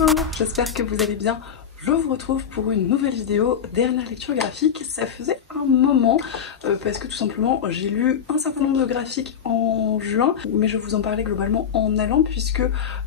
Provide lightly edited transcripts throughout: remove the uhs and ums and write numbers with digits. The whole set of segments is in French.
Bonjour, j'espère que vous allez bien. Je vous retrouve pour une nouvelle vidéo dernière lecture graphique. Ça faisait un moment parce que tout simplement j'ai lu un certain nombre de graphiques en juin, mais je vous en parlais globalement en allant puisque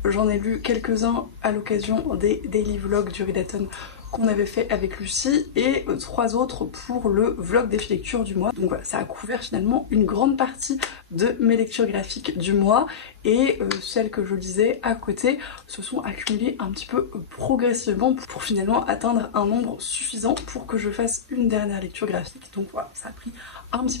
j'en ai lu quelques-uns à l'occasion des daily vlogs du Readathon qu'on avait fait avec Lucie et 3 autres pour le vlog des lectures du mois. Donc voilà, ça a couvert finalement une grande partie de mes lectures graphiques du mois et celles que je lisais à côté se sont accumulées un petit peu progressivement pour finalement atteindre un nombre suffisant pour que je fasse une dernière lecture graphique. Donc voilà, ça a pris un petit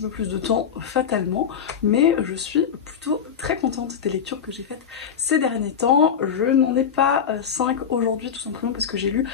peu plus de temps fatalement, mais je suis plutôt très contente des lectures que j'ai faites ces derniers temps. Je n'en ai pas 5 aujourd'hui tout simplement parce que j'ai lu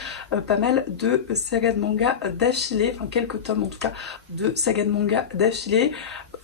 pas mal de sagas de manga d'affilée, enfin quelques tomes en tout cas de sagas de manga d'affilée.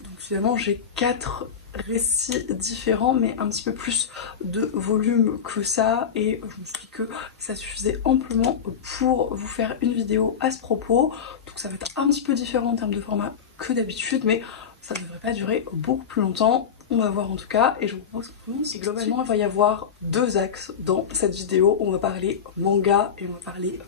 Donc finalement j'ai 4 récits différents mais un petit peu plus de volume que ça et je me suis dit que ça suffisait amplement pour vous faire une vidéo à ce propos. Donc ça va être un petit peu différent en termes de format que d'habitude mais ça ne devrait pas durer beaucoup plus longtemps. On va voir en tout cas et je vous propose qu'on commence. Et globalement il va y avoir 2 axes dans cette vidéo. On va parler manga et on va parler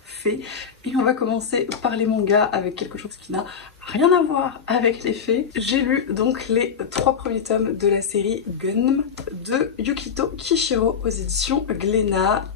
faits. Et on va commencer par les mangas avec quelque chose qui n'a rien à voir avec les faits. J'ai lu donc les 3 premiers tomes de la série Gun de Yukito Kishiro aux éditions Glénat.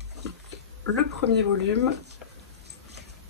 Le premier volume,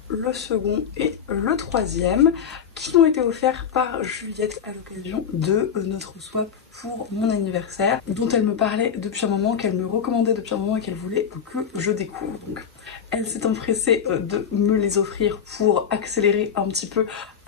le second et le troisième qui m'ont été offerts par Juliette à l'occasion de notre swap pour mon anniversaire, dont elle me parlait depuis un moment, qu'elle me recommandait depuis un moment et qu'elle voulait que je découvre. Donc elle s'est empressée de me les offrir pour accélérer un petit peu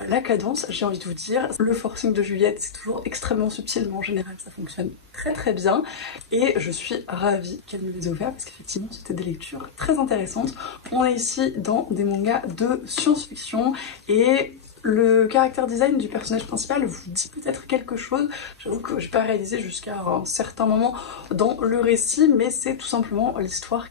la cadence, j'ai envie de vous dire. Le forcing de Juliette c'est toujours extrêmement subtil mais en général ça fonctionne très très bien et je suis ravie qu'elle me les ait offerts parce qu'effectivement c'était des lectures très intéressantes. On est ici dans des mangas de science-fiction et le caractère design du personnage principal vous dit peut-être quelque chose. J'avoue que j'ai pas réalisé jusqu'à un certain moment dans le récit, mais c'est tout simplement l'histoire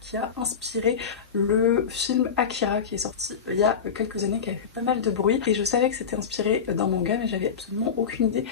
qui a inspiré le film Akira qui est sorti il y a quelques années, qui a fait pas mal de bruit. Et je savais que c'était inspiré d'un manga, mais j'avais absolument aucune idée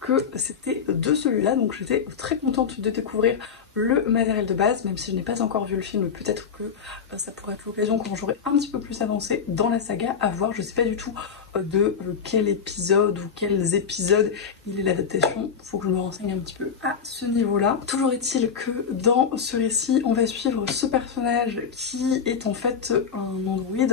que c'était de celui-là. Donc j'étais très contente de découvrir le matériel de base, même si je n'ai pas encore vu le film, peut-être que ça pourrait être l'occasion quand j'aurai un petit peu plus avancé dans la saga à voir. Je sais pas du tout de quel épisode ou quels épisodes il est l'adaptation, faut que je me renseigne un petit peu à ce niveau-là. Toujours est-il que dans ce récit, on va suivre ce personnage qui est en fait un androïde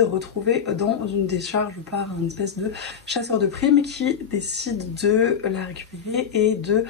retrouvé dans une décharge par un espèce de chasseur de primes qui décide de la récupérer et de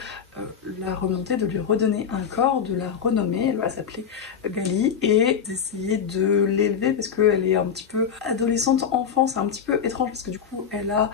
la remonter, de lui redonner un corps, de la renommer. Elle va s'appeler Gali et d'essayer de l'élever parce qu'elle est un petit peu adolescente enfant. C'est un petit peu étrange parce que du coup elle a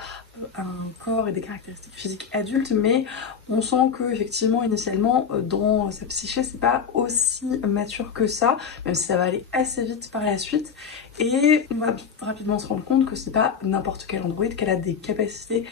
un corps et des caractéristiques physiques adultes, mais on sent que effectivement initialement dans sa psyché c'est pas aussi mature que ça, même si ça va aller assez vite par la suite. Et on va rapidement se rendre compte que c'est pas n'importe quel androïde, qu'elle a des capacités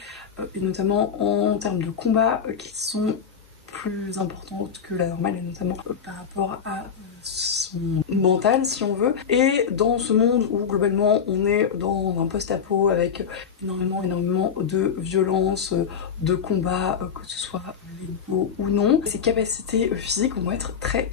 et notamment en termes de combat qui sont plus importante que la normale et notamment par rapport à son mental si on veut. Et dans ce monde où globalement on est dans un post-apo avec énormément de violence, de combats, que ce soit légaux ou non, ses capacités physiques vont être très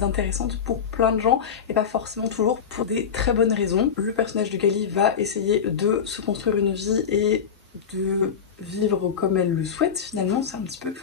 intéressantes pour plein de gens et pas forcément toujours pour des très bonnes raisons. Le personnage de Gali va essayer de se construire une vie et de vivre comme elle le souhaite finalement, c'est un petit peu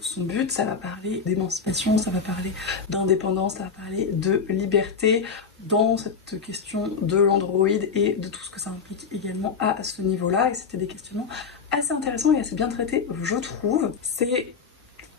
son but. Ça va parler d'émancipation, ça va parler d'indépendance, ça va parler de liberté dans cette question de l'androïde et de tout ce que ça implique également à ce niveau-là. Et c'était des questionnements assez intéressants et assez bien traités, je trouve. C'est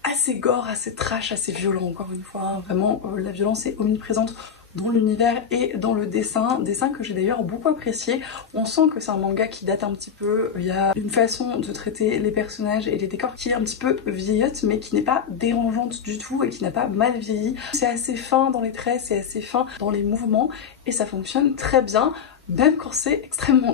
assez gore, assez trash, assez violent encore une fois, hein. Vraiment la violence est omniprésente dans l'univers et dans le dessin que j'ai d'ailleurs beaucoup apprécié. On sent que c'est un manga qui date un petit peu, il y a une façon de traiter les personnages et les décors qui est un petit peu vieillotte mais qui n'est pas dérangeante du tout et qui n'a pas mal vieilli. C'est assez fin dans les traits, c'est assez fin dans les mouvements et ça fonctionne très bien, même quand c'est extrêmement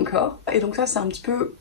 gore. Et donc ça c'est un petit peu,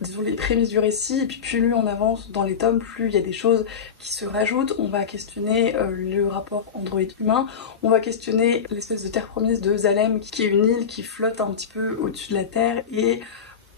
disons, les prémices du récit, et puis plus on avance dans les tomes, plus il y a des choses qui se rajoutent. On va questionner le rapport androïde-humain, on va questionner l'espèce de terre promise de Zalem, qui est une île qui flotte un petit peu au-dessus de la Terre, et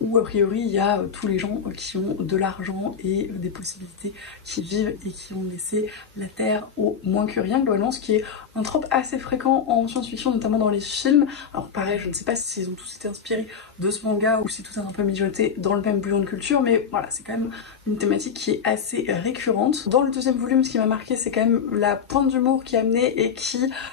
où a priori il y a tous les gens qui ont de l'argent et des possibilités, qui vivent et qui ont laissé la Terre au moins que rien, globalement, ce qui est un trope assez fréquent en science-fiction, notamment dans les films. Alors pareil, je ne sais pas si ils ont tous été inspirés de ce manga ou si tout est un peu mijoté dans le même bouillon de culture, mais voilà, c'est quand même une thématique qui est assez récurrente. Dans le deuxième volume, ce qui m'a marqué, c'est quand même la pointe d'humour qui est amenée et qui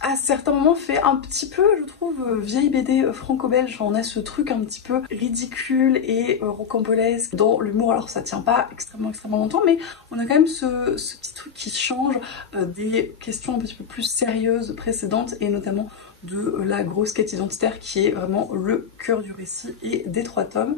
à certains moments fait un petit peu, je trouve, vieille BD franco-belge. On a ce truc un petit peu ridicule et rocambolesque dans l'humour. Alors ça tient pas extrêmement longtemps, mais on a quand même ce petit truc qui change des questions un petit peu plus sérieuses précédentes, et notamment de la grosse quête identitaire qui est vraiment le cœur du récit et des 3 tomes.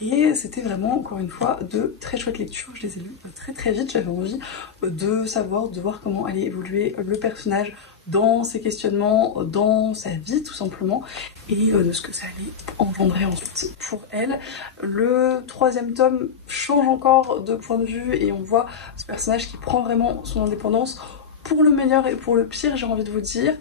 Et c'était vraiment, encore une fois, de très chouettes lectures. Je les ai lues très vite. J'avais envie de voir comment allait évoluer le personnage dans ses questionnements, dans sa vie tout simplement, et de ce que ça allait engendrer ensuite pour elle. Le 3e tome change encore de point de vue et on voit ce personnage qui prend vraiment son indépendance, pour le meilleur et pour le pire, j'ai envie de vous dire,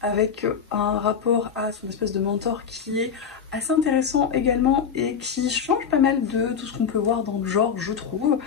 avec un rapport à son espèce de mentor qui est assez intéressant également et qui change pas mal de tout ce qu'on peut voir dans le genre, je trouve.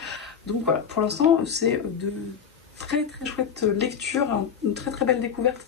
Donc voilà, pour l'instant c'est de très chouette lecture, une très belle découverte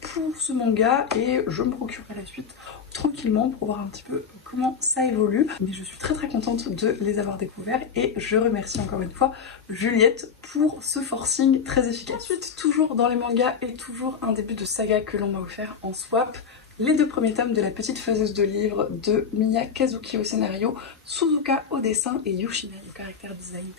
pour ce manga, et je me procurerai la suite tranquillement pour voir un petit peu comment ça évolue. Mais je suis très contente de les avoir découverts et je remercie encore une fois Juliette pour ce forcing très efficace. Ensuite, toujours dans les mangas et toujours un début de saga que l'on m'a offert en swap, les 2 premiers tomes de La Petite Faiseuse de livres de Miya Kazuki au scénario, Suzuka au dessin et Yoshina au caractère design,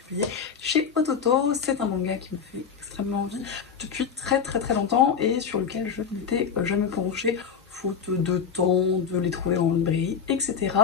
publié chez Ototo. C'est un manga qui me fait extrêmement envie depuis très longtemps et sur lequel je ne m'étais jamais penchée, faute de temps, de les trouver en librairie, etc.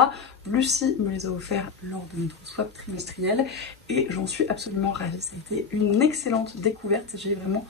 Lucie me les a offerts lors de notre swap trimestriel et j'en suis absolument ravie. Ça a été une excellente découverte. J'ai vraiment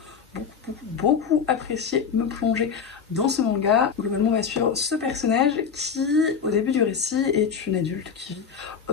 beaucoup apprécié me plonger dans ce manga. Globalement, on va suivre ce personnage qui, au début du récit, est une adulte qui vit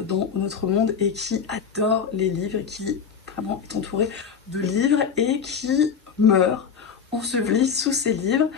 dans notre monde et qui adore les livres, et qui vraiment est entourée de livres et qui meurt enseveli sous ses livres.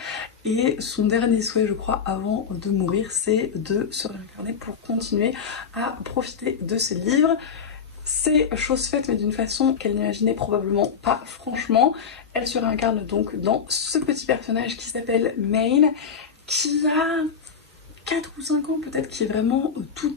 Et son dernier souhait, je crois, avant de mourir, c'est de se réincarner pour continuer à profiter de ses livres. C'est chose faite, mais d'une façon qu'elle n'imaginait probablement pas, franchement. Elle se réincarne donc dans ce petit personnage qui s'appelle Maine, qui a 4 ou 5 ans peut-être, qui est vraiment toute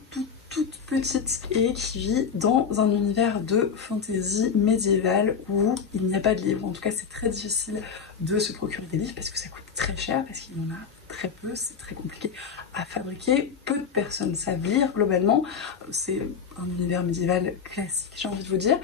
petite et qui vit dans un univers de fantasy médiévale où il n'y a pas de livres. En tout cas, c'est très difficile de se procurer des livres parce que ça coûte très cher, parce qu'il y en a très peu, c'est très compliqué à fabriquer, peu de personnes savent lire globalement, c'est un univers médiéval classique, j'ai envie de vous dire,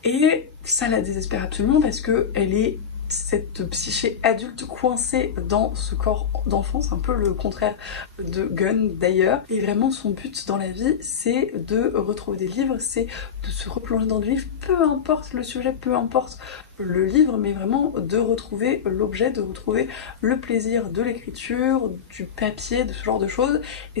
et ça la désespère absolument parce que elle est cette psyché adulte coincée dans ce corps d'enfant, c'est un peu le contraire de Gun d'ailleurs, et vraiment son but dans la vie c'est de retrouver des livres, c'est de se replonger dans des livres, peu importe le sujet, peu importe le livre, mais vraiment de retrouver l'objet, de retrouver le plaisir de l'écriture, du papier, de ce genre de choses, et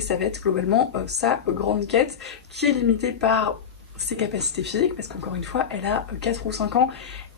ça va être globalement sa grande quête qui est limitée par ses capacités physiques, parce qu'encore une fois elle a 4 ou 5 ans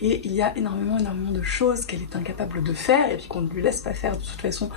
et il y a énormément de choses qu'elle est incapable de faire et puis qu'on ne lui laisse pas faire de toute façon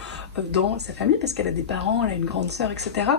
dans sa famille, parce qu'elle a des parents, elle a une grande sœur, etc.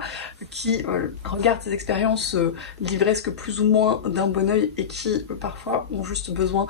qui regardent ses expériences livresques plus ou moins d'un bon oeil et qui parfois ont juste besoin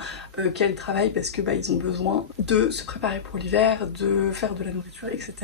qu'elle travaille parce que ils ont besoin de se préparer pour l'hiver, de faire de la nourriture, etc.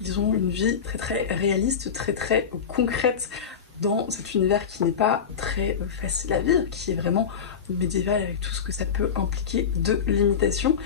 Ils ont une vie très réaliste, très concrète dans cet univers qui n'est pas très facile à vivre, qui est vraiment médiéval avec tout ce que ça peut impliquer de limitation.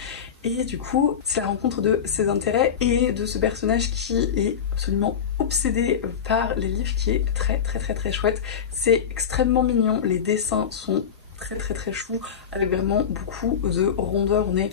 Et du coup, c'est la rencontre de ses intérêts et de ce personnage qui est absolument obsédé par les livres, qui est très chouette. C'est extrêmement mignon, les dessins sont très choux, avec vraiment beaucoup de rondeur. On est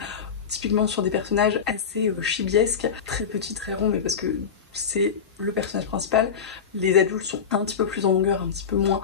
typiquement sur des personnages assez chibiesques, très petits, très ronds, mais parce que c'est le personnage principal. Les adultes sont un petit peu plus en longueur, un petit peu moins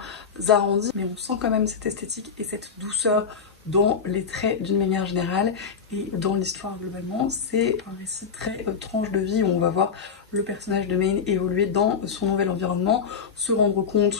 arrondis, mais on sent quand même cette esthétique et cette douceur dans les traits d'une manière générale et dans l'histoire globalement. C'est un récit très tranche de vie où on va voir le personnage de Maine évoluer dans son nouvel environnement, se rendre compte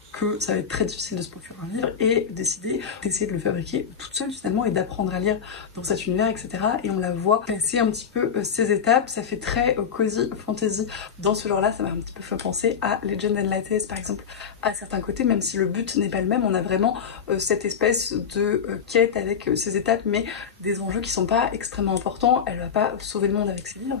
que ça va être très difficile de se procurer un livre et décider d'essayer de le fabriquer toute seule finalement et d'apprendre à lire dans cet univers, etc. Et on la voit passer un petit peu ces étapes. Ça fait très cozy fantasy dans ce genre-là. Ça m'a un petit peu fait penser à Legend and Lattes par exemple à certains côtés, même si le but n'est pas le même. On a vraiment cette espèce de quête avec ces étapes, mais des enjeux qui sont pas extrêmement importants. Elle va pas sauver le monde avec ses livres,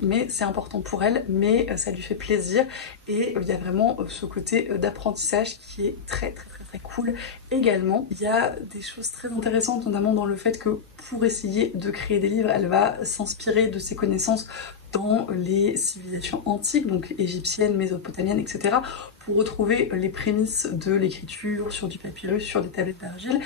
mais c'est important pour elle, mais ça lui fait plaisir et il y a vraiment ce côté d'apprentissage qui est très cool. Également, il y a des choses très intéressantes, notamment dans le fait que pour essayer de créer des livres, elle va s'inspirer de ses connaissances dans les civilisations antiques, donc égyptiennes, mésopotamiennes, etc., pour retrouver les prémices de l'écriture sur du papyrus, sur des tablettes d'argile,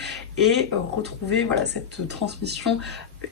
et retrouver voilà, cette transmission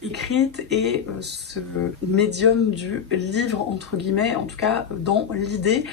écrite et ce médium du livre, entre guillemets, en tout cas dans l'idée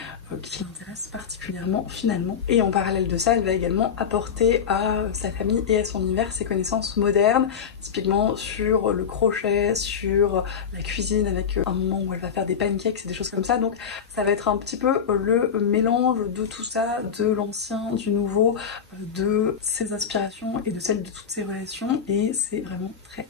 qui l'intéresse particulièrement finalement. Et en parallèle de ça, elle va également apporter à sa famille et à son univers ses connaissances modernes, typiquement sur le crochet, sur la cuisine, avec un moment où elle va faire des pancakes et des choses comme ça. Donc ça va être un petit peu le mélange de tout ça, de l'ancien, du nouveau, de ses inspirations et de celles de toutes ses relations, et c'est vraiment très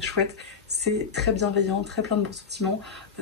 chouette. C'est très bienveillant, très plein de bons sentiments,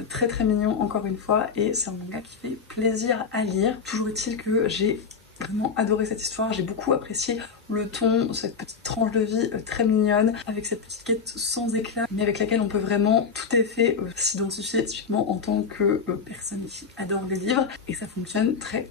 très mignon encore une fois, et c'est un manga qui fait plaisir à lire. Toujours est-il que j'ai vraiment adoré cette histoire, j'ai beaucoup apprécié le ton, cette petite tranche de vie très mignonne, avec cette petite quête sans éclat, mais avec laquelle on peut vraiment tout à fait s'identifier typiquement en tant que personne qui adore les livres, et ça fonctionne très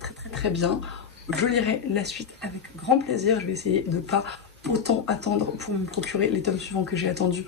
bien. Je lirai la suite avec grand plaisir, je vais essayer de pas autant attendre pour me procurer les tomes suivants que j'ai attendus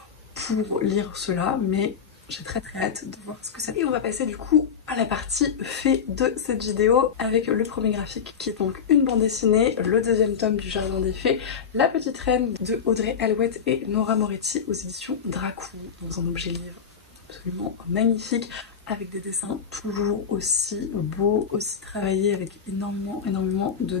pour lire cela, mais j'ai très hâte de voir ce que ça fait. Et on va passer du coup à la partie fait de cette vidéo avec le premier graphique qui est donc une bande dessinée, le deuxième tome du Jardin des Fées, La Petite Reine de Audrey Alouette et Nora Moretti aux éditions Dracou, dans un objet livre absolument magnifique, avec des dessins toujours aussi beaux, aussi travaillés, avec énormément de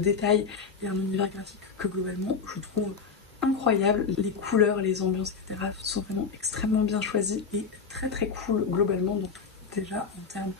détails et un univers graphique que globalement je trouve incroyable. Les couleurs, les ambiances, etc. sont vraiment extrêmement bien choisies et très cool globalement. Donc déjà en termes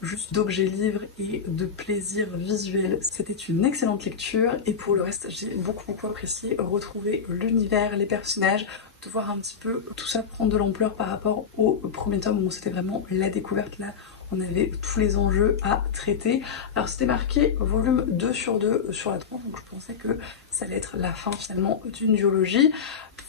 juste d'objets livres et de plaisir visuel, c'était une excellente lecture. Et pour le reste, j'ai beaucoup apprécié retrouver l'univers, les personnages, de voir un petit peu tout ça prendre de l'ampleur par rapport au premier tome où c'était vraiment la découverte. Là on avait tous les enjeux à traiter. Alors c'était marqué volume 2/2 sur la tronche, donc je pensais que ça allait être la fin finalement d'une duologie.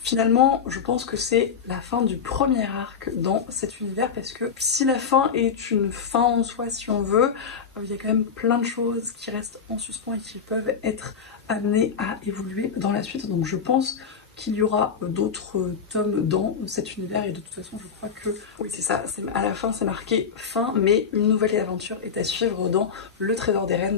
Finalement, je pense que c'est la fin du premier arc dans cet univers, parce que si la fin est une fin en soi, si on veut, il y a quand même plein de choses qui restent en suspens et qui peuvent être amenées à évoluer dans la suite. Donc je pense qu'il y aura d'autres tomes dans cet univers, et de toute façon je crois que oui c'est ça, à la fin c'est marqué fin, mais une nouvelle aventure est à suivre dans le Trésor des Reines,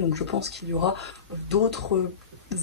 donc je pense qu'il y aura d'autres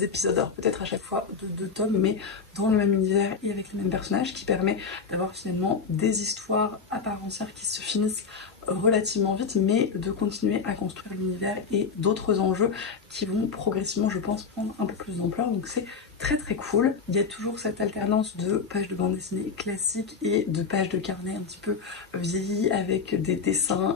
épisodes, alors peut-être à chaque fois de 2 tomes, mais dans le même univers et avec les mêmes personnages, qui permet d'avoir finalement des histoires à part entière qui se finissent relativement vite, mais de continuer à construire l'univers et d'autres enjeux qui vont progressivement, je pense, prendre un peu plus d'ampleur. Donc c'est très cool. Il y a toujours cette alternance de pages de bande dessinée classiques et de pages de carnet un petit peu vieillies, avec des dessins,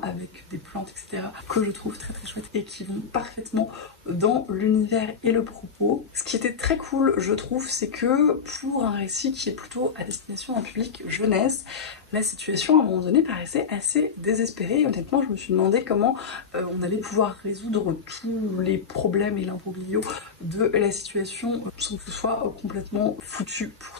avec des plantes, etc., que je trouve très chouettes et qui vont parfaitement dans l'univers et le propos. Ce qui était très cool, je trouve, c'est que pour un récit qui est plutôt à destination d'un public jeunesse, la situation à un moment donné paraissait assez désespérée, et honnêtement je me suis demandé comment on allait pouvoir résoudre tous les problèmes et l'imbroglio de la situation sans que ce soit complètement foutu pour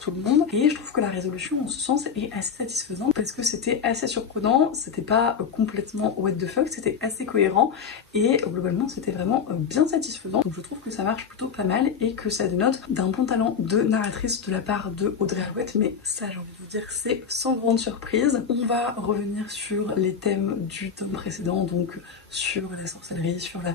tout le monde. Et je trouve que la résolution en ce sens est assez satisfaisante, parce que c'était assez surprenant, c'était pas complètement what the fuck, c'était assez cohérent, et globalement c'était vraiment bien satisfaisant. Donc je trouve que ça marche plutôt pas mal, et que ça dénote d'un bon talent de narratrice de la part de Audrey Alouette, mais ça j'ai envie de vous dire c'est sans grande surprise. On va revenir sur les thèmes du tome précédent, donc sur la sorcellerie, sur la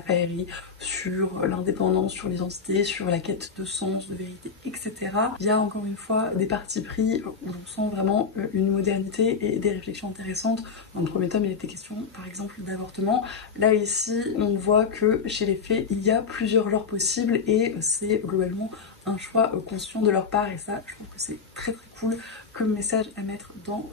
faillerie, sur l'indépendance, sur l'identité, sur la quête de sens, de vérité, etc. Il y a encore une fois des partis pris où on sent vraiment une modernité et des réflexions intéressantes. Dans le premier tome il était question par exemple d'avortement. Là ici on voit que chez les fées il y a plusieurs genres possibles, et c'est globalement un choix conscient de leur part, et ça je trouve que c'est très cool comme message à mettre dans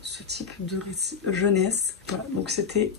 ce type de récit jeunesse. Voilà, donc c'était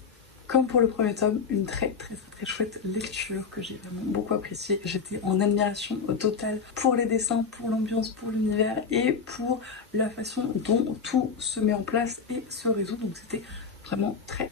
Comme pour le premier tome, une très chouette lecture que j'ai vraiment beaucoup appréciée. J'étais en admiration totale pour les dessins, pour l'ambiance, pour l'univers et pour la façon dont tout se met en place et se résout. Donc c'était vraiment très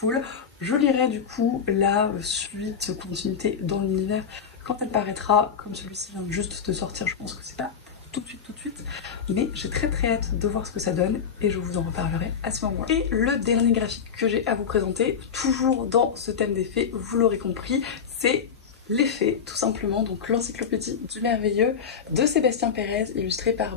cool. Je lirai du coup la suite, continuité dans l'univers quand elle paraîtra. Comme celui-ci vient juste de sortir, je pense que c'est pas tout de suite, mais j'ai très hâte de voir ce que ça donne et je vous en reparlerai à ce moment-là. Et le dernier graphique que j'ai à vous présenter, toujours dans ce thème des fées, vous l'aurez compris, c'est les fées, tout simplement, donc l'encyclopédie du merveilleux de Sébastien Pérez, illustré par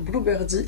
Bluebirdie,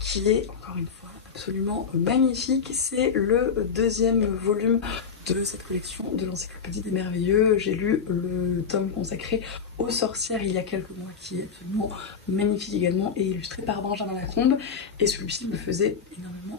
qui est encore une fois absolument magnifique. C'est le deuxième volume de cette collection de l'encyclopédie des merveilleux. J'ai lu le tome consacré aux sorcières il y a quelques mois, qui est absolument magnifique également et illustré par Benjamin Lacombe, et celui-ci me faisait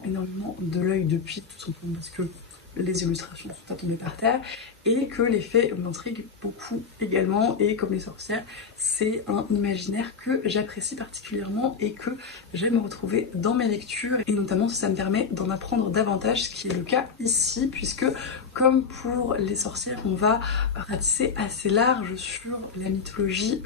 énormément de l'œil depuis, tout simplement parce que les illustrations sont à tomber par terre et que les fées m'intriguent beaucoup également, et comme les sorcières, c'est un imaginaire que j'apprécie particulièrement et que j'aime retrouver dans mes lectures, et notamment si ça me permet d'en apprendre davantage, ce qui est le cas ici, puisque comme pour les sorcières, on va ratisser assez large sur la mythologie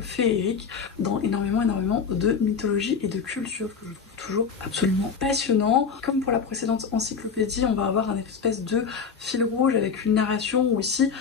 féerique dans énormément de mythologie et de culture que je trouve toujours absolument passionnant. Comme pour la précédente encyclopédie, on va avoir un espèce de fil rouge avec une narration où ici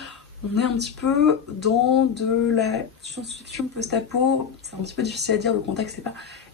on est un petit peu dans de la science-fiction post-apo. C'est un petit peu difficile à dire, le contexte n'est pas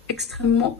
extrêmement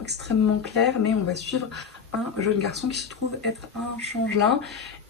clair, mais on va suivre un jeune garçon qui se trouve être un changelin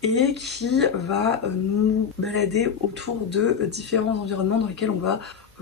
et qui va nous balader autour de différents environnements dans lesquels on va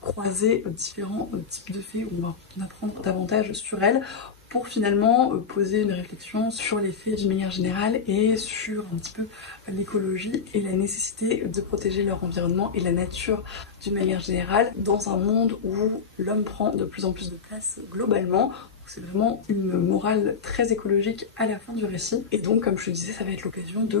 croiser différents types de fées, on va en apprendre davantage sur elles, pour finalement poser une réflexion sur les fées d'une manière générale et sur un petit peu l'écologie et la nécessité de protéger leur environnement et la nature d'une manière générale dans un monde où l'homme prend de plus en plus de place globalement. C'est vraiment une morale très écologique à la fin du récit, et donc comme je le disais, ça va être l'occasion de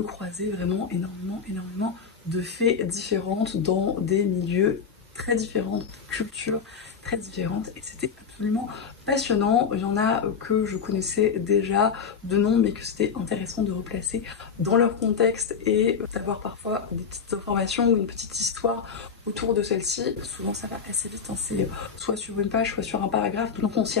croiser vraiment énormément de fées différentes dans des milieux très différents, de cultures très différentes, et c'était absolument passionnant. Il y en a que je connaissais déjà de nom, mais que c'était intéressant de replacer dans leur contexte et d'avoir parfois des petites informations ou une petite histoire autour de celle-ci. Souvent ça va assez vite, hein. C'est soit sur une page, soit sur un paragraphe, donc on s'y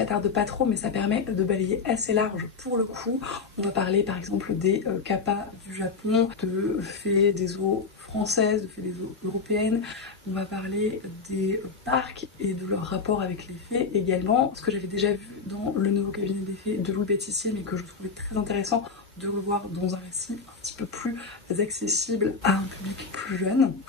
attarde pas trop, mais ça permet de balayer assez large pour le coup. On va parler par exemple des kappas du Japon, de fées des eaux françaises, de fées des eaux européennes. On va parler des parcs et de leur rapport avec les fées également, ce que j'avais déjà vu dans le nouveau cabinet des fées de Louis Bétissier, mais que je trouvais très intéressant de revoir dans un récit un petit peu plus accessible à un public plus jeune.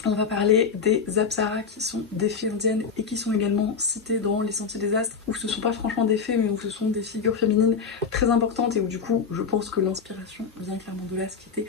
On va parler des apsaras, qui sont des fées indiennes et qui sont également citées dans Les Sentiers des Astres, où ce sont pas franchement des fées, mais où ce sont des figures féminines très importantes et où du coup je pense que l'inspiration vient clairement de là, ce qui était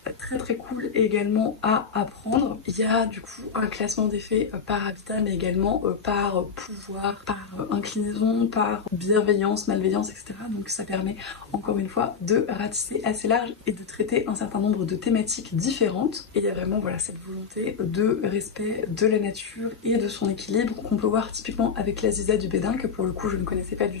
très cool et également à apprendre. Il y a du coup un classement des fées par habitat, mais également par pouvoir, par inclinaison, par bienveillance, malveillance, etc. Donc ça permet encore une fois de ratisser assez large et de traiter un certain nombre de thématiques différentes. Et il y a vraiment voilà, cette volonté de respect de la nature et de son équilibre qu'on peut voir typiquement avec l'Aziza du Bédin, que pour le coup je ne connaissais pas du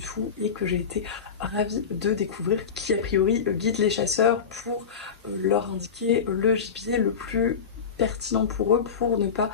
tout et que j'ai été ravie de découvrir, qui a priori guide les chasseurs pour leur indiquer le gibier le plus pertinent pour eux, pour ne pas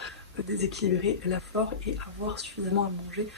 déséquilibrer la flore et avoir suffisamment à manger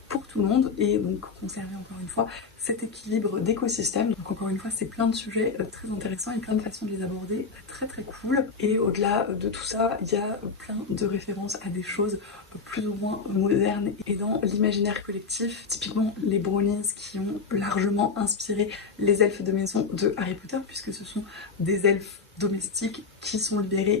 pour tout le monde, et donc conserver encore une fois cet équilibre d'écosystème. Donc encore une fois, c'est plein de sujets très intéressants et plein de façons de les aborder très cool. Et au-delà de tout ça, il y a plein de références à des choses plus ou moins modernes et dans l'imaginaire collectif, typiquement les brownies qui ont largement inspiré les elfes de maison de Harry Potter, puisque ce sont des elfes domestiques qui sont libérés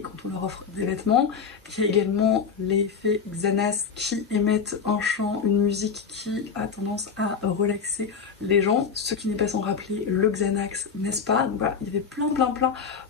quand on leur offre des vêtements. Il y a également les fées Xanas qui émettent un chant, une musique qui a tendance à relaxer les gens, ce qui n'est pas sans rappeler le Xanax, n'est-ce pas? Donc voilà, il y avait plein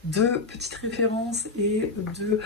de petites références et de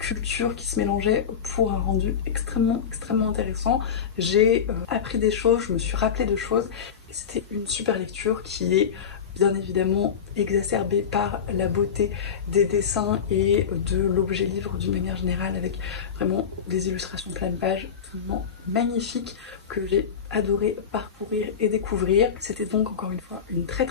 cultures qui se mélangeaient pour un rendu extrêmement intéressant. J'ai appris des choses, je me suis rappelé de choses, et c'était une super lecture qui est bien évidemment exacerbé par la beauté des dessins et de l'objet livre d'une manière générale, avec vraiment des illustrations pleine page absolument magnifiques que j'ai adoré parcourir et découvrir. C'était donc encore une fois une très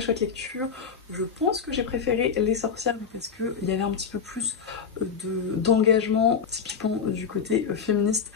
chouette lecture. Je pense que j'ai préféré Les Sorcières parce qu'il y avait un petit peu plus d'engagement typiquement du côté féministe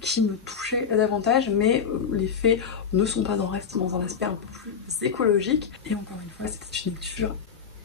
qui me touchait davantage, mais les faits ne sont pas restent dans un aspect un peu plus écologique. Et encore une fois, c'était une lecture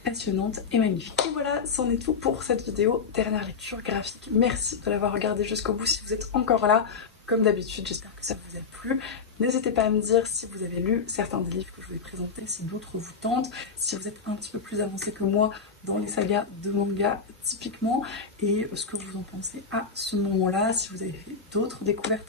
passionnante et magnifique. Et voilà, c'en est tout pour cette vidéo dernière lecture graphique. Merci de l'avoir regardé jusqu'au bout si vous êtes encore là. Comme d'habitude, j'espère que ça vous a plu. N'hésitez pas à me dire si vous avez lu certains des livres que je vous ai présentés, si d'autres vous tentent, si vous êtes un petit peu plus avancé que moi dans les sagas de manga typiquement, et ce que vous en pensez à ce moment-là, si vous avez fait d'autres découvertes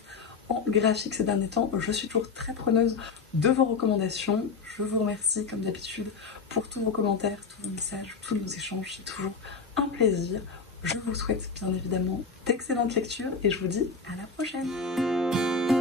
en graphique ces derniers temps. Je suis toujours très preneuse de vos recommandations. Je vous remercie comme d'habitude pour tous vos commentaires, tous vos messages, tous nos échanges. C'est toujours un plaisir. Je vous souhaite bien évidemment d'excellentes lectures et je vous dis à la prochaine.